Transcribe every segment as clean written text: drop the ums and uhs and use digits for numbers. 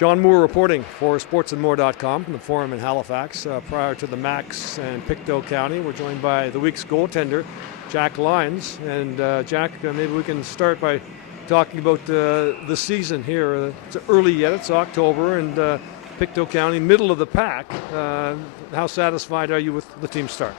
John Moore reporting for sportsandmore.com from the Forum in Halifax. Prior to the Max and Pictou County, we're joined by the week's goaltender, Jack Lynds. And Jack, maybe we can start by talking about the season here. It's early yet, it's October, and Pictou County, middle of the pack. How satisfied are you with the team's start?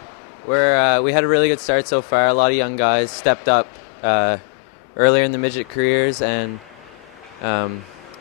We had a really good start so far. A lot of young guys stepped up earlier in the midget careers, and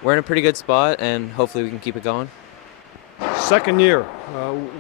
we're in a pretty good spot, and hopefully we can keep it going. Second year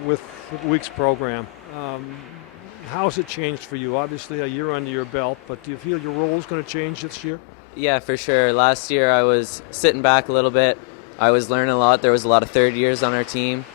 with the week's program. How has it changed for you? Obviously a year under your belt, but do you feel your role is going to change this year? Yeah, for sure. Last year I was sitting back a little bit. I was learning a lot. There was a lot of third years on our team,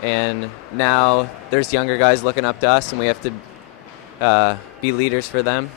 and now there's younger guys looking up to us, and we have to be leaders for them.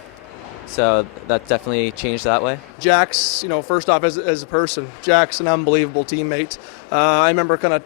So that definitely changed that way. Jack's, first off, as a person, Jack's an unbelievable teammate. I remember kind of,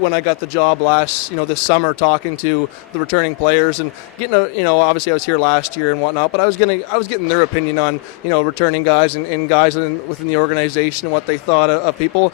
when I got the job this summer, talking to the returning players and getting obviously I was here last year and whatnot, but I was getting their opinion on, returning guys and guys within the organization and what they thought of people.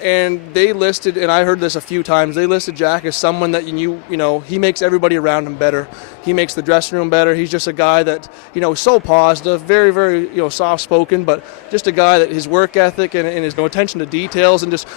And they listed, and I heard this a few times, they listed Jack as someone that he makes everybody around him better. He makes the dressing room better. He's just a guy that, so positive, very, very, soft-spoken, but just a guy that his work ethic and his attention to details and just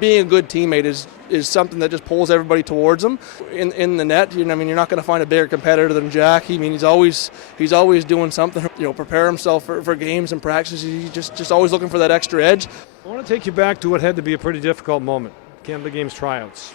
being a good teammate is something that just pulls everybody towards him. In the net, you're not going to find a bigger competitor than Jack. He's always doing something, prepare himself for games and practices. He's just always looking for that extra edge. I want to take you back to what had to be a pretty difficult moment, Canada Games tryouts.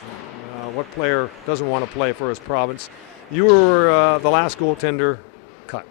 What player doesn't want to play for his province? You were the last goaltender cut.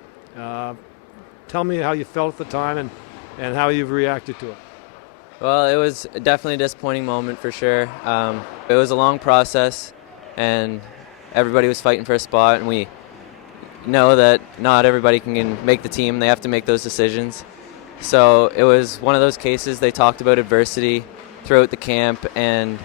Tell me how you felt at the time and how you've reacted to it. Well, it was definitely a disappointing moment for sure. It was a long process, and everybody was fighting for a spot, and we know that not everybody can make the team. They have to make those decisions. So it was one of those cases. They talked about adversity throughout the camp, and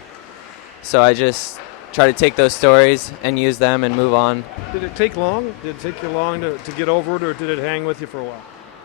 so I just try to take those stories and use them and move on. Did it take long? Did it take you long to get over it, or did it hang with you for a while?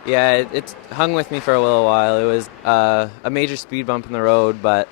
Yeah, it hung with me for a little while. It was a major speed bump in the road, but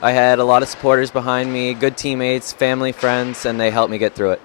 I had a lot of supporters behind me, good teammates, family, friends, and they helped me get through it.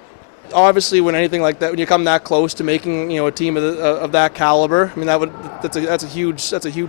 Obviously, when anything like that, when you come that close to making a team of that caliber, I mean that's a huge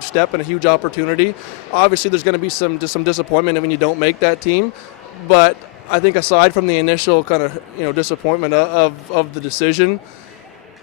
step and a huge opportunity. Obviously, there's going to be some disappointment when you don't make that team, but I think aside from the initial kind of disappointment of the decision,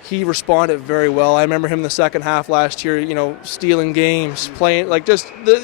he responded very well. I remember him in the second half last year, stealing games, playing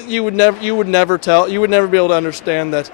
you would never be able to understand that,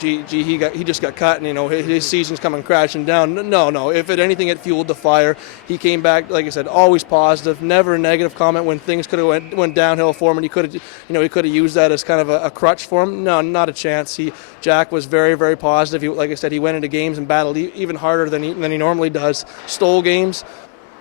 he just got cut and his season's coming crashing down. No. If anything, it fueled the fire. He came back, like I said, always positive, never a negative comment when things could have went downhill for him, and he could have used that as kind of a crutch for him. No, not a chance. Jack was very, very positive. Like I said, he went into games and battled even harder than he normally does. Stole games.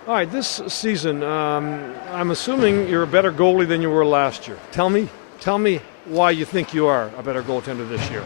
All right, this season, I'm assuming you're a better goalie than you were last year. Tell me why you think you are a better goaltender this year.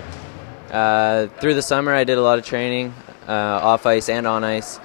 Through the summer, I did a lot of training, off ice and on ice.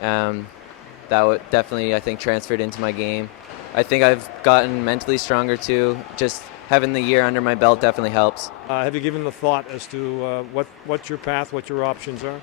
That definitely, I think, transferred into my game. I think I've gotten mentally stronger too. Just having the year under my belt definitely helps. Have you given the thought as to what your path, what your options are?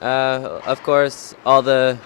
Of course, all the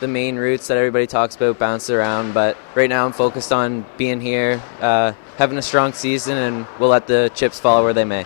main routes that everybody talks about bounce around, but right now I'm focused on being here, having a strong season, and we'll let the chips fall where they may.